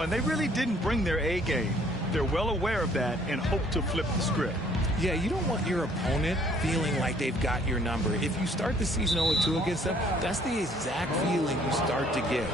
And they really didn't bring their A game. They're well aware of that and hope to flip the script. Yeah, you don't want your opponent feeling like they've got your number. If you start the season 0-2 against them, that's the exact feeling you start to get.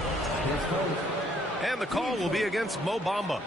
And the call will be against Mo Bamba.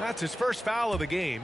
That's his first foul of the game.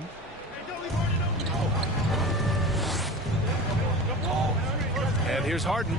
And here's Harden.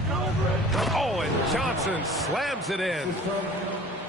Oh, and Johnson slams it in.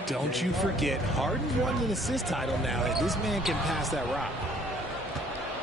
Don't you forget, Harden won an assist title now. This man can pass that rock.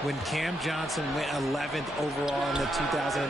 When Cam Johnson went 11th overall in the 2019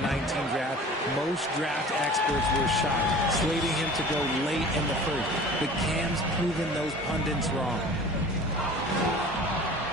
draft, most draft experts were shocked, slating him to go late in the first. But Cam's proven those pundits wrong.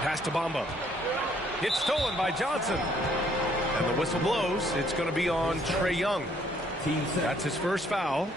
Pass to Bamba. It's stolen by Johnson. And the whistle blows. It's going to be on Trae Young. That's his first foul.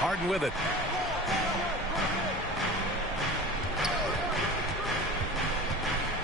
Harden with it.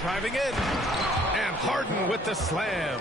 Driving in. And Harden with the slam.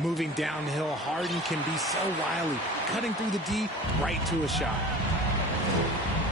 Moving downhill, Harden can be so wily, cutting through the D right to a shot.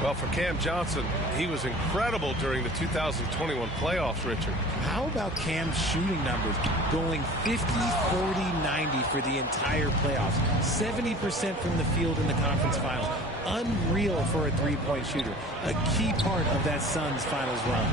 Well, for Cam Johnson, he was incredible during the 2021 playoffs, Richard. How about Cam's shooting numbers? Going 50, 40, 90 for the entire playoffs. 70% from the field in the conference finals. Unreal for a three-point shooter. A key part of that Suns finals run.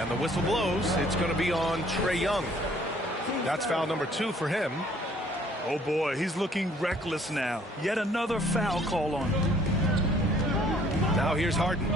And the whistle blows. It's going to be on Trae Young. That's foul number 2 for him. Oh, boy, he's looking reckless now. Yet another foul call on him. Now here's Harden.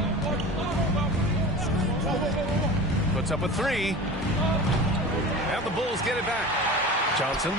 Puts up a 3. And the Bulls get it back. Johnson.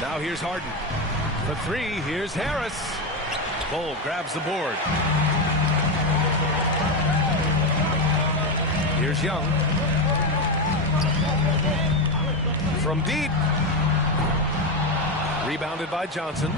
Now here's Harden. The 3. Here's Harris. Bull grabs the board. Here's Young. From deep. Rebounded by Johnson.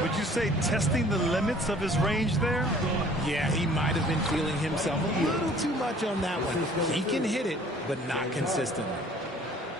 Would you say testing the limits of his range there? Yeah, he might have been feeling himself a little too much on that one. He can hit it, but not consistently.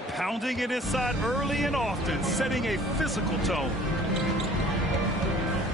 Pounding it inside early and often, setting a physical tone.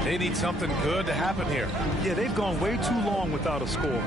They need something good to happen here. Yeah, they've gone way too long without a score.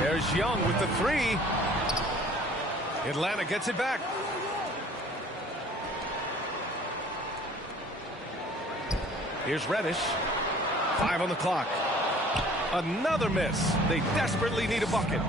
There's Young with the 3. Atlanta gets it back. Here's Reddish. 5 on the clock. Another miss. They desperately need a bucket.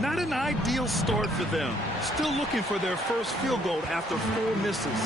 Not an ideal start for them. Still looking for their first field goal after 4 misses.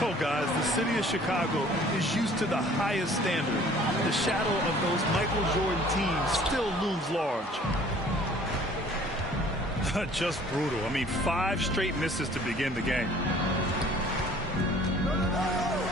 Oh, guys, the city of Chicago is used to the highest standard. The shadow of those Michael Jordan teams still looms large. Just brutal. I mean, 5 straight misses to begin the game.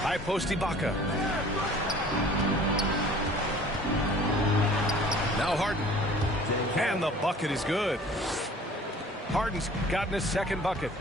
High post Ibaka. Now Harden. And the bucket is good. Harden's gotten his second bucket.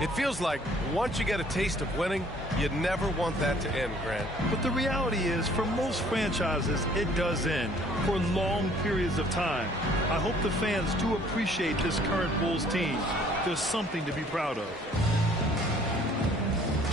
It feels like once you get a taste of winning, you never want that to end, Grant. But the reality is, for most franchises, it does end for long periods of time. I hope the fans do appreciate this current Bulls team. There's something to be proud of.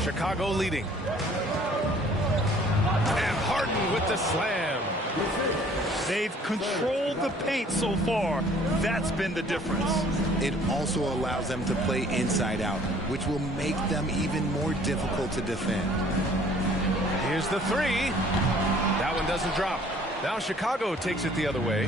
Chicago leading. And Harden with the slam. They've controlled the paint so far. That's been the difference. It also allows them to play inside out, which will make them even more difficult to defend. Here's the three. That one doesn't drop. Now Chicago takes it the other way.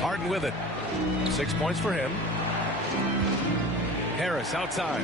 Harden with it. 6 points for him. Harris outside.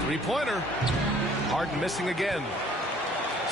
Three-pointer. Harden missing again.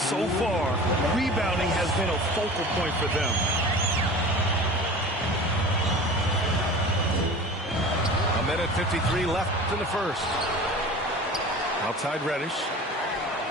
So far, rebounding has been a focal point for them. A minute 53 left in the first. Outside Reddish.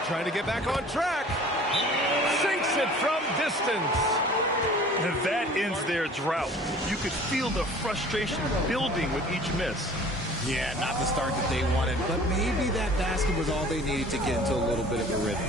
Trying to get back on track. Sinks it from distance. And that ends their drought. You could feel the frustration building with each miss. Yeah, not the start that they wanted, but maybe that basket was all they needed to get into a little bit of a rhythm.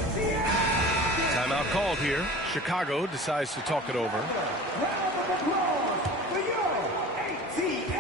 Timeout called here. Chicago decides to talk it over.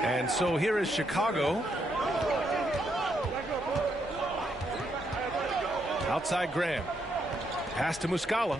And so here is Chicago. Outside Graham. Pass to Muscala.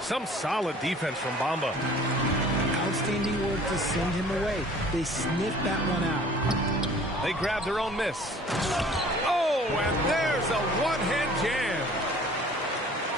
Some solid defense from Bamba. Outstanding work to send him away. They sniffed that one out. They grab their own miss. Oh, and there's a one-hand jam.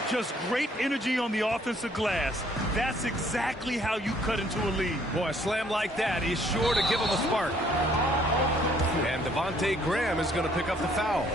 Just great energy on the offensive glass. That's exactly how you cut into a lead. Boy, a slam like that is sure to give them a spark. And Devontae Graham is going to pick up the foul.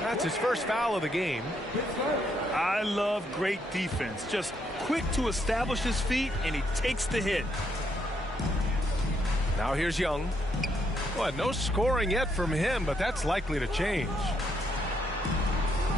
That's his first foul of the game. I love great defense. Just quick to establish his feet, and he takes the hit. Now here's Young. Boy, no scoring yet from him, but that's likely to change.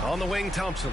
On the wing, Thompson.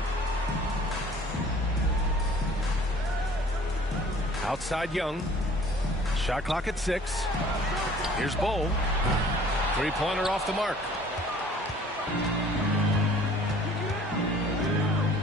Outside Young. Shot clock at 6. Here's Bowl. Three-pointer off the mark.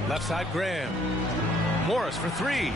Left side Graham. Morris for 3.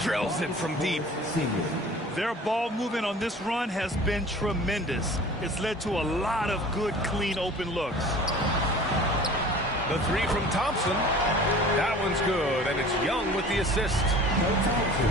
Drills it from deep. Their ball movement on this run has been tremendous. It's led to a lot of good, clean, open looks. The 3 from Thompson. That one's good, and it's Young with the assist.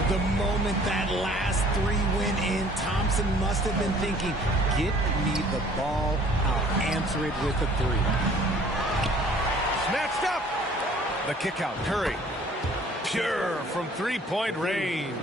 The moment that last 3 went in, Thompson must have been thinking, get me the ball, I'll answer it with a 3. Snatched up. The kick out, Curry. Pure from three-point range.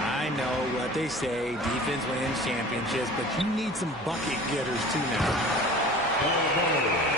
I know what they say, defense wins championships, but you need some bucket getters too now.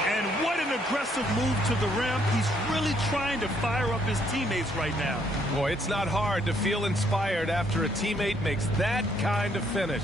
And what an aggressive move to the rim. He's really trying to fire up his teammates right now. Boy, it's not hard to feel inspired after a teammate makes that kind of finish.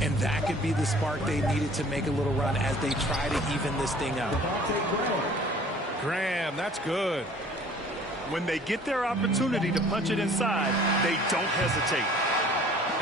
And that could be the spark they needed to make a little run as they try to even this thing up. Graham, that's good. When they get their opportunity to punch it inside, they don't hesitate.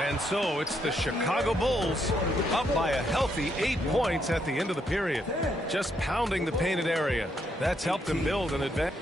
And so it's the Chicago Bulls up by a healthy 8 points at the end of the period. Just pounding the painted area. That's helped them build an advantage.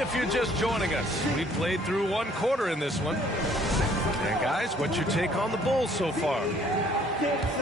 If you're just joining us, we played through 1 quarter in this one. And guys, what's your take on the Bulls so far?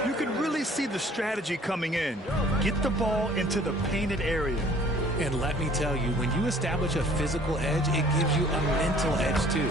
You can really see the strategy coming in. Get the ball into the painted area. And let me tell you, when you establish a physical edge, it gives you a mental edge too.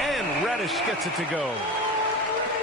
And Reddish gets it to go.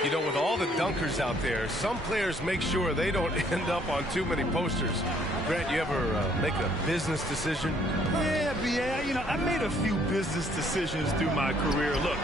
You know, with all the dunkers out there, some players make sure they don't end up on too many posters. Grant, you ever make a business decision? Yeah, B.A., you know, I made a few business decisions through my career. Look,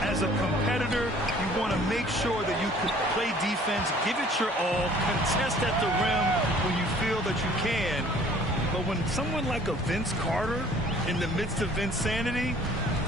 as a competitor, you want to make sure that you can play defense, give it your all, contest at the rim when you feel that you can. But when someone like a Vince Carter, in the midst of insanity,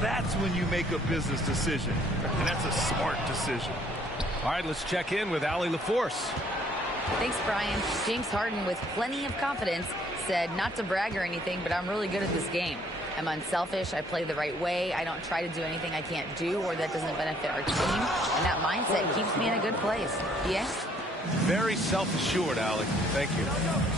that's when you make a business decision. And that's a smart decision. All right, let's check in with Allie LaForce. Thanks, Brian. James Harden, with plenty of confidence, said not to brag or anything, but I'm really good at this game. I'm unselfish. I play the right way. I don't try to do anything I can't do or that doesn't benefit our team. And that mindset keeps me in a good place. Yeah? Very self-assured, Allie. Thank you.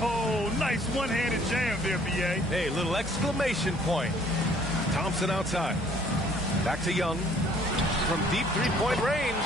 Oh, nice one-handed jam there, B.A. Hey, little exclamation point. Thompson outside. Back to Young. From deep three-point range.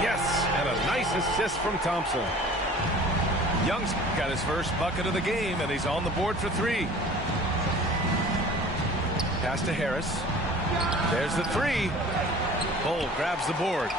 Yes, and a nice assist from Thompson. Young's got his first bucket of the game, and he's on the board for three. Pass to Harris. There's the three. Bull grabs the board.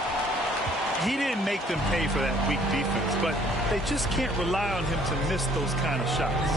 He didn't make them pay for that weak defense, but they just can't rely on him to miss those kind of shots.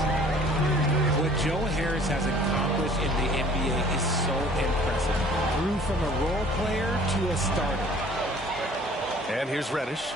What Joe Harris has accomplished in the NBA is so impressive. Grew from a role player to a starter. And here's Reddish.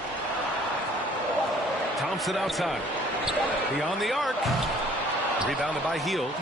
Thompson outside. Beyond the arc. Rebounded by Hield.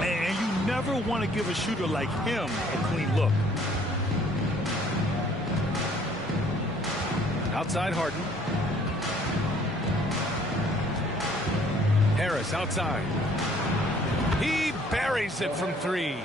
And you never want to give a shooter like him a clean look. Outside Harden. Harris outside. He buries it from three.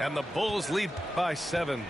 And the Bulls lead by 7.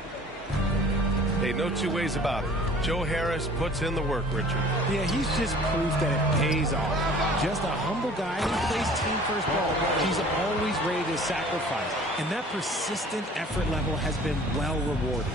Hey, no two ways about it. Joe Harris puts in the work, Richard. Yeah, he's just proof that it pays off. Just a humble guy who plays team first ball. He's always ready to sacrifice. And that persistent effort level has been well rewarded.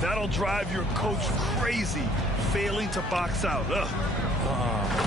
That'll drive your coach crazy, failing to box out. Ugh.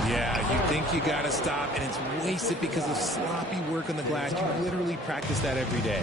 Yeah, you think you got to stop, and it's wasted because of sloppy work on the glass. You literally practice that every day.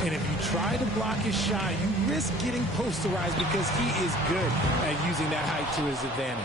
And if you try to block his shot, you risk getting posterized because he is good at using that height to his advantage.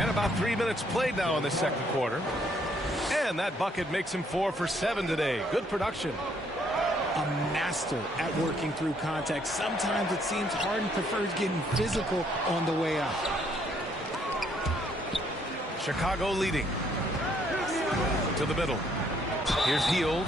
And about 3 minutes played now in the second quarter. And that bucket makes him 4 for 7 today. Good production. A master at working through contact. Sometimes it seems Harden prefers getting physical on the way out. Chicago leading. To the middle. Here's Hield.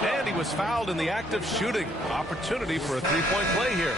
And he was fouled in the act of shooting. Opportunity for a three-point play here.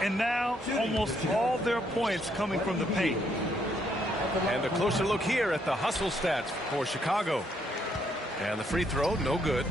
And now almost all their points coming from the paint. And a closer look here at the hustle stats for Chicago. And the free throw, no good.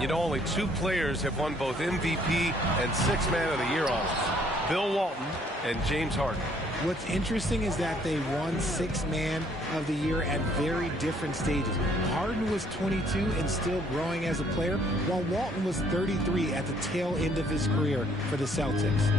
You know, only 2 players have won both MVP and Sixth Man of the Year honors. Bill Walton and James Harden. What's interesting is that they won Sixth Man of the Year at very different stages. Harden was 22 and still growing as a player, while Walton was 33 at the tail end of his career for the Celtics.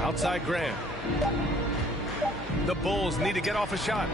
Outside Graham. The Bulls need to get off a shot.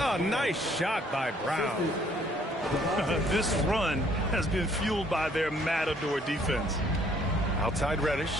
Oh, nice shot by Brown. This run has been fueled by their matador defense. Outside Reddish.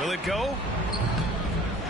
Will it go?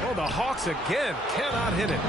Oh, the Hawks again cannot hit it.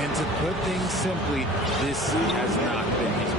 And to put things simply, this has not been his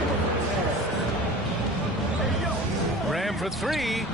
quarter. Graham for 3.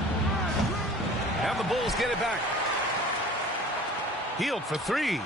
And the Bulls get it back. Hield for 3.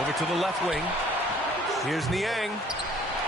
Over to the left wing. Here's Niang.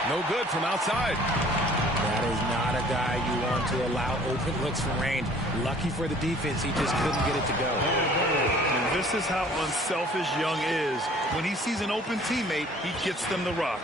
No good from outside. That is not a guy you want to allow open looks from range. Lucky for the defense, he just couldn't get it to go. And this is how unselfish Young is. When he sees an open teammate, he gets them the rock.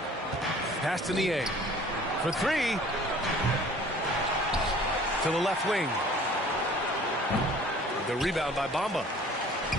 Pass to Niang. For 3. To the left wing. The rebound by Bamba.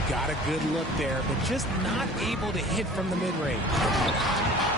Got a good look there, but just not able to hit from the mid-range.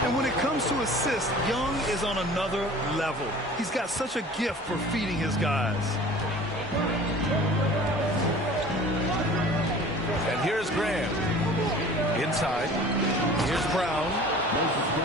And when it comes to assists, Young is on another level. He's got such a gift for feeding his guys. And here's Graham. Inside. Here's Brown.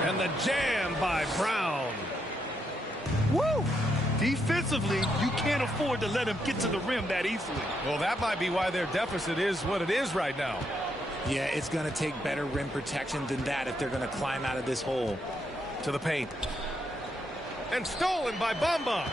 And the jam by Brown. Woo! Defensively, you can't afford to let him get to the rim that easily. Well, that might be why their deficit is what it is right now. Yeah, it's going to take better rim protection than that if they're going to climb out of this hole. To the paint. And stolen by Bamba.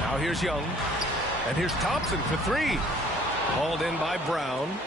Now here's Young. And here's Thompson for three. Hauled in by Brown.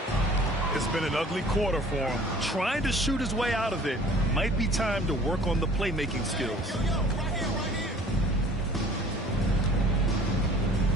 It's been an ugly quarter for him. Trying to shoot his way out of it. Might be time to work on the playmaking skills.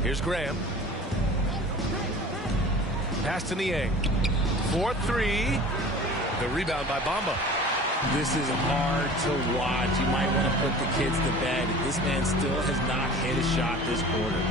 Here's Graham. Pass to Niang. 4-3. The rebound by Bamba. This is hard to watch. You might want to put the kids to bed. This man still has not hit a shot this quarter.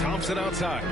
Thompson outside.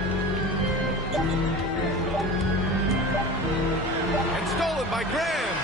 And stolen by Graham.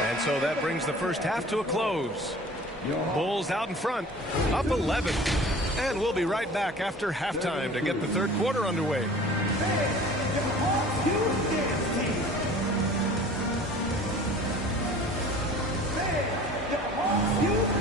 And so that brings the first half to a close. Bulls out in front, up 11. And we'll be right back after halftime to get the third quarter underway.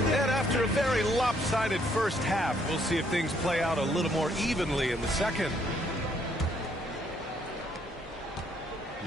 And after a very lopsided first half, we'll see if things play out a little more evenly in the second.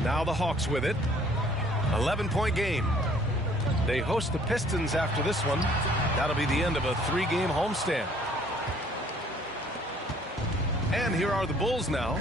Now the Hawks with it. 11-point game. They host the Pistons after this one. That'll be the end of a 3-game homestand. And here are the Bulls now.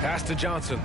Pass to Johnson.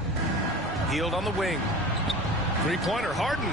Healed on the wing. Three-pointer, Harden.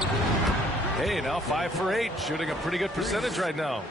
Hey, now 5 for 8, shooting a pretty good percentage right now.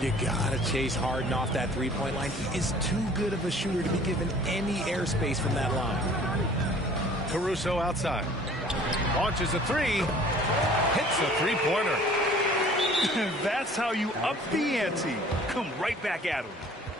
You gotta chase Harden off that three-point line. He is too good of a shooter to be given any airspace from that line. Caruso outside. Launches a three. Hits a three-pointer. That's how you up the ante. Come right back at him.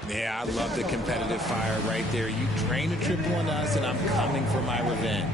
Yeah, I love the competitive fire right there. You drain a triple on us, and I'm coming for my revenge.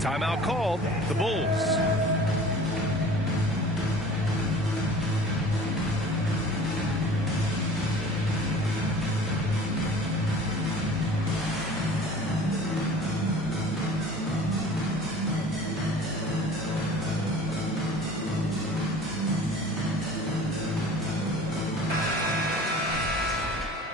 Timeout called. The Bulls.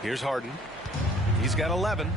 Here's Harden. He's got 11.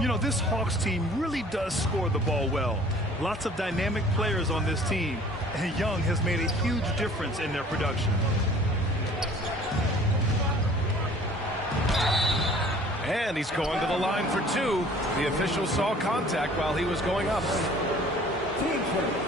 You know, this Hawks team really does score the ball well. Lots of dynamic players on this team, and Young has made a huge difference in their production. And he's going to the line for two. The official saw contact while he was going up.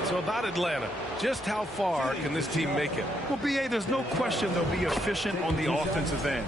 So about Atlanta, just how far can this team make it? Well, B.A., there's no question they'll be efficient on the offensive end.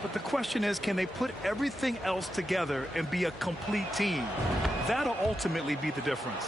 But the question is, can they put everything else together and be a complete team? That'll ultimately be the difference.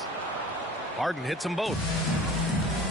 Harden hits them both.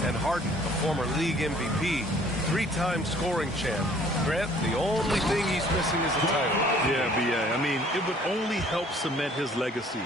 And Harden, a former league MVP, 3-time scoring champ. Grant, the only thing he's missing is a title. Yeah, B.A. I mean, it would only help cement his legacy.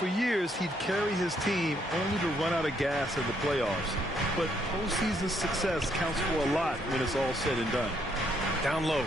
For years, he'd carry his team only to run out of gas in the playoffs. But postseason success counts for a lot when it's all said and done. Down low.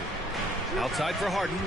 Outside for Harden.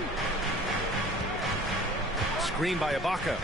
Screen by Ibaka.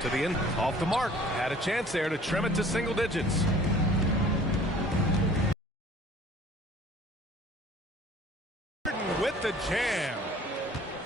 To the end. Off the mark. Had a chance there to trim it to single digits. Harden with the jam.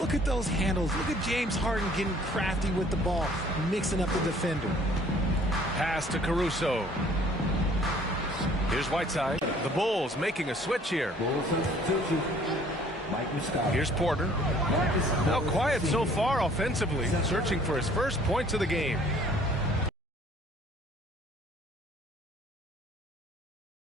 Look at those handles. Look at James Harden getting crafty with the ball, mixing up the defender. Pass to Caruso. Here's Whiteside. The Bulls making a switch here. Here's Porter. Now quiet so far offensively, searching for his first points of the game.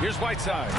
Here's Whiteside.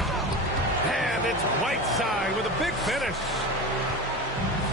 And it's Whiteside with a big finish.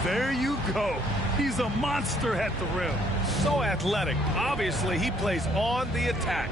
There you go. He's a monster at the rim. So athletic. Obviously, he plays on the attack.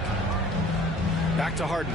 Back to Harden.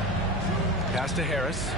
Pass to Harris.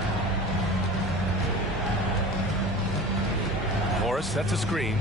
Morris sets a screen.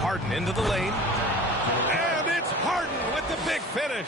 Harden into the lane. And it's Harden with the big finish.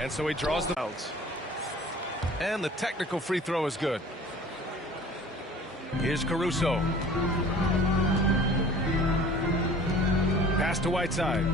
And so he draws the outs. And the technical free throw is good. Here's Caruso. Pass to Whiteside.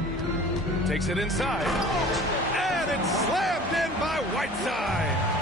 Takes it inside. And it's slammed in by Whiteside.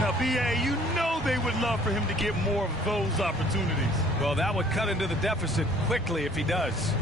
Now, B.A., you know they would love for him to get more of those opportunities. Well, that would cut into the deficit quickly if he does.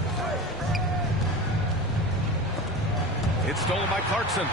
It's stolen by Clarkson.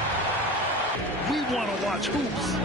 We want to watch hoops.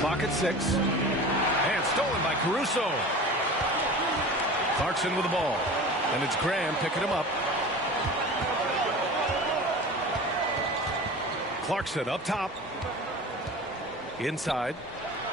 Clock at 6. And stolen by Caruso. Clarkson with the ball. And it's Graham picking him up. Clarkson up top. Inside.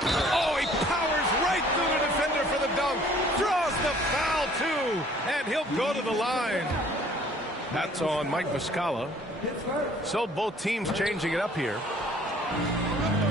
Oh, he powers right through the defender for the dunk. Draws the foul, too. And he'll go to the line. That's on Mike Muscala. So both teams changing it up here.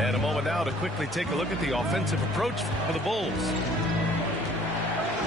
And a moment now to quickly take a look at the offensive approach for the Bulls.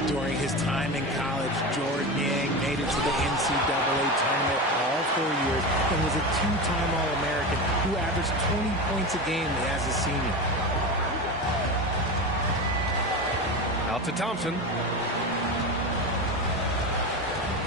During his time in college, George Niang made it to the NCAA tournament all 4 years and was a two-time All-American who averaged 20 points a game as a senior. Out to Thompson.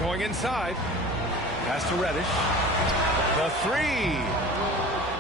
Going inside. Pass to Reddish. The three.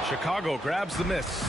Chicago grabs the miss.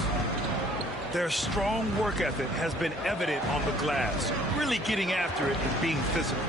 Their strong work ethic has been evident on the glass. Really getting after it and being physical.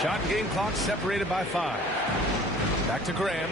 Shot and game clock separated by 5. Back to Graham.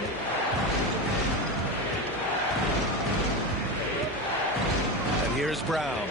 And here's Brown.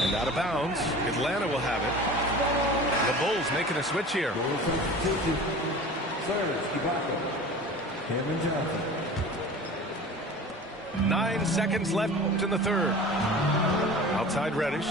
And out of bounds. Atlanta will have it. The Bulls making a switch here. Cameron Johnson. 9 seconds left in the third. Outside Reddish.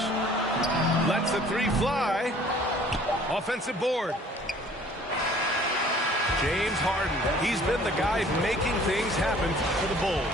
Lets the three fly. Offensive board. James Harden. He's been the guy making things happen for the Bulls.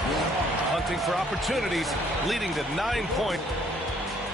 Hunting for opportunities, leading to 9 points.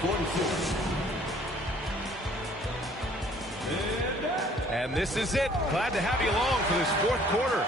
46. And this is it. Glad to have you along for this fourth quarter.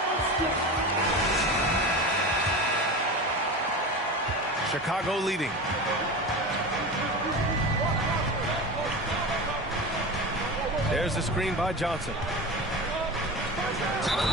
Chicago leading. There's the screen by Johnson.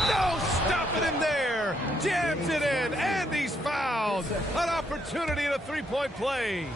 No, stopping him there. Jams it in, and he's fouled. An opportunity at a three-point play.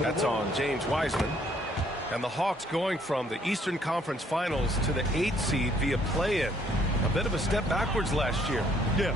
That's on James Wiseman. And the Hawks going from the Eastern Conference Finals to the 8th seed via play-in. A bit of a step backwards last year. Yeah.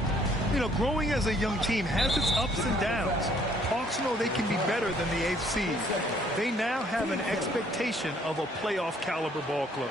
You know, growing as a young team has its ups and downs. Hawks know they can be better than the 8th seed. They now have an expectation of a playoff caliber ball club.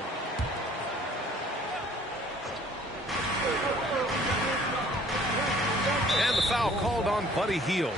And the foul called on Buddy Hield.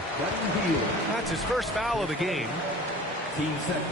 That's his first foul of the game. 15 seconds.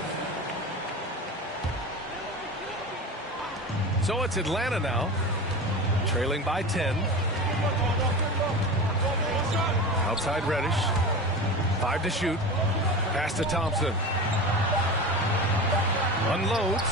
So it's Atlanta now, trailing by 10. Outside Reddish. 5 to shoot. Pass to Thompson. Unloads.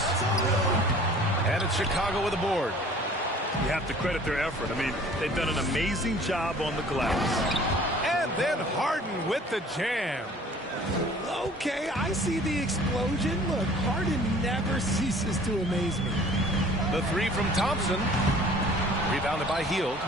And it's Chicago with the board. You have to credit their effort. I mean, they've done an amazing job on the glass. And then Harden with the jam. Okay, I see the explosion. Look, Harden never ceases to amaze me. The three from Thompson. Rebounded by Hield.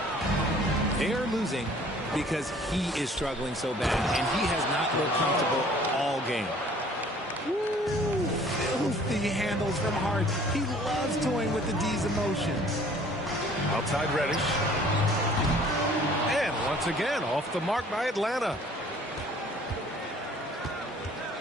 They are losing because he is struggling so bad, and he has not looked comfortable all game. Woo, filthy handles from Harden. He loves toying with the D's emotions. Outside Reddish. And once again, off the mark by Atlanta.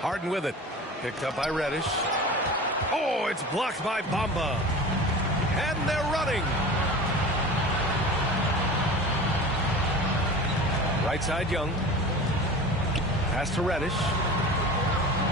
Harden with it. Picked up by Reddish. Oh, it's blocked by Bamba. And they're running. Right side Young. Pass to Reddish.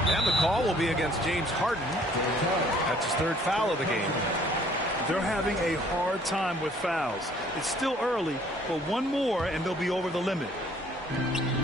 And the call will be against James Harden. That's his third foul of the game. They're having a hard time with fouls. It's still early, but one more and they'll be over the limit.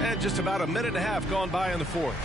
And just about a minute and a half gone by in the fourth.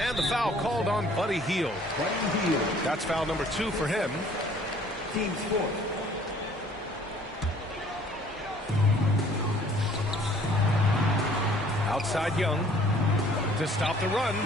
And the foul called on Buddy Hield. That's foul number 2 for him. Team sport. Outside Young to stop the run.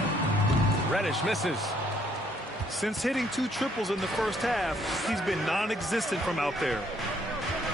Reddish misses. Since hitting 2 triples in the first half, he's been non-existent from out there.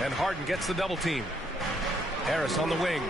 And Harden gets the double team. Harris on the wing.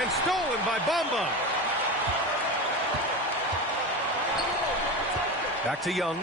And stolen by Bamba. Back to Young.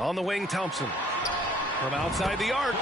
On the wing, Thompson. From outside the arc.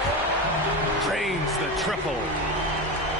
Drains the triple.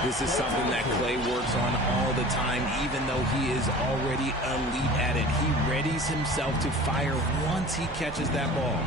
This is something that Klay works on all the time, even though he is already elite at it. He readies himself to fire once he catches that ball.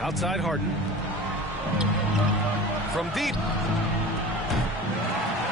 Outside Harden. From deep.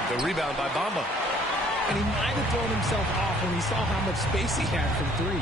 The rebound by Bamba. And he might have thrown himself off when he saw how much space he had from 3.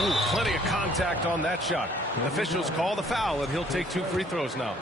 Ooh, plenty of contact on that shot. Officials call the foul, and he'll take 2 free throws now.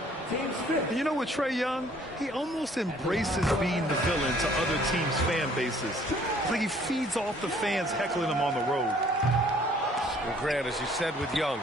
You know, with Trae Young, he almost embraces being the villain to other teams' fan bases. It's like he feeds off the fans heckling him on the road. Well, Grant, as you said with Young,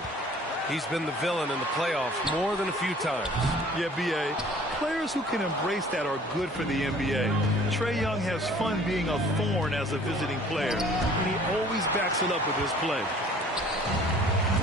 he's been the villain in the playoffs more than a few times. Yeah, B.A. Players who can embrace that are good for the NBA. Trae Young has fun being a thorn as a visiting player, and he always backs it up with his play.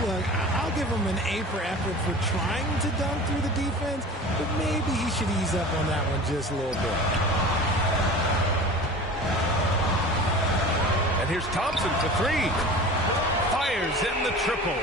Look, I'll give him an A for effort for trying to dunk through the defense, but maybe he should ease up on that one just a little bit. And here's Thompson for 3. Fires in the triple.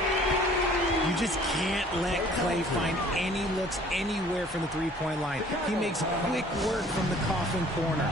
You just can't let Klay find any looks anywhere from the three-point line. He makes quick work from the coffin corner.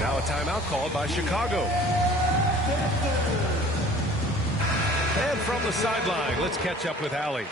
Now a timeout called by Chicago. And from the sideline, let's catch up with Allie.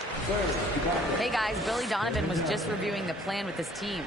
Hey guys, Billy Donovan was just reviewing the plan with his team.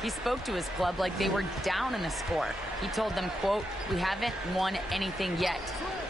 He spoke to his club like they were down in a score. He told them, quote, "We haven't won anything yet.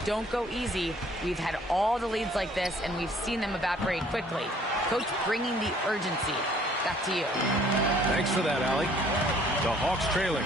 Don't go easy. We've had all the leads like this, and we've seen them evaporate quickly." Coach bringing the urgency. Back to you. Thanks for that, Allie. The Hawks trailing.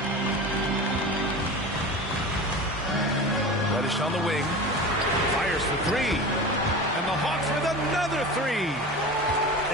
Reddish on the wing. Fires for 3. And the Hawks with another 3.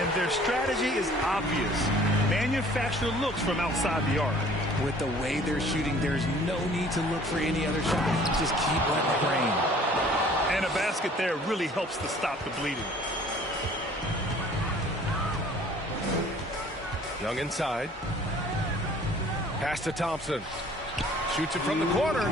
And their strategy is obvious. Manufacture looks from outside the arc. With the way they're shooting, there's no need to look for any other shot. Just keep letting it rain. And a basket there really helps to stop the bleeding. Young inside. Pass to Thompson. Shoots it from the corner.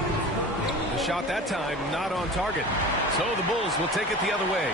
The shot that time not on target. So the Bulls will take it the other way.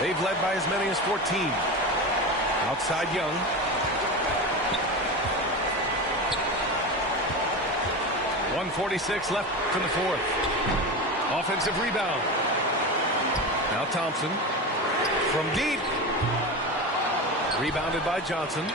They've led by as many as 14. Outside Young. .146 left in the fourth. Offensive rebound. Now Thompson. From deep. Rebounded by Johnson.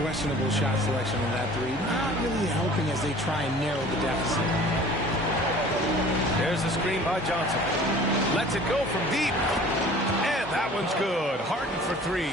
Questionable shot selection on that 3. Not really helping as they try and narrow the deficit. There's the screen by Johnson. Lets it go from deep. And that one's good. Harden for 3.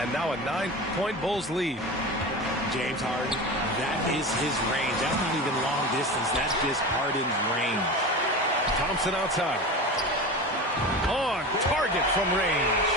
And now a 9-point Bulls lead. James Harden, that is his range. That's not even long distance. That's just Harden's range. Thompson outside. On target from range.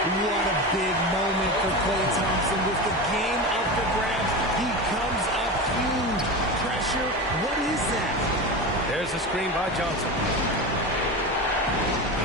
What a big moment for Klay Thompson. With the game up for grabs, he comes up huge. Pressure, what is that? There's the screen by Johnson.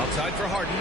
Outside for Harden.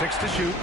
6 to shoot.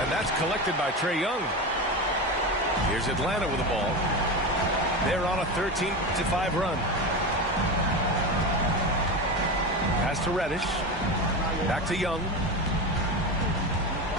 And that's collected by Trae Young. Here's Atlanta with the ball. They're on a 13-5 run. Pass to Reddish. Back to Young.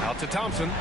Out to Thompson.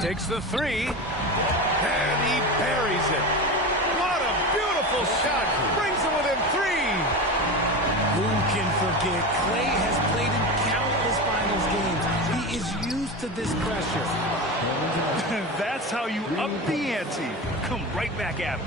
Takes the 3. And he buries it. What a beautiful shot. Brings him within 3. Who can forget? Klay has played in countless finals games. He is used to this pressure. That's how you up the ante. Come right back at him.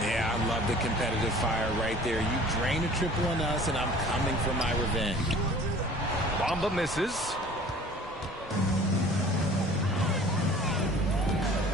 Yeah, I love the competitive fire right there. You drain a triple on us, and I'm coming for my revenge. Bamba misses.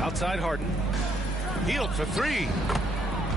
Outside Harden. Hield for three.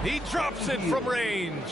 He drops it from range.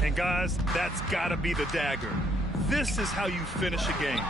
And guys, that's got to be the dagger. This is how you finish a game.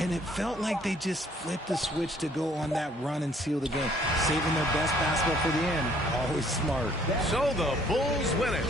And it felt like they just flipped the switch to go on that run and seal the game. Saving their best basketball for the end. Always smart. So the Bulls win it.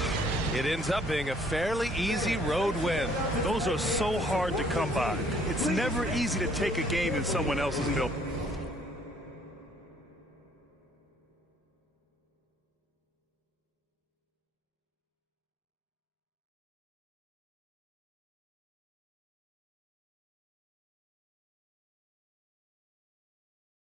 It ends up being a fairly easy road win. Those are so hard to come by. It's never easy to take a game in someone else's building.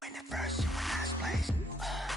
When the first, when last place.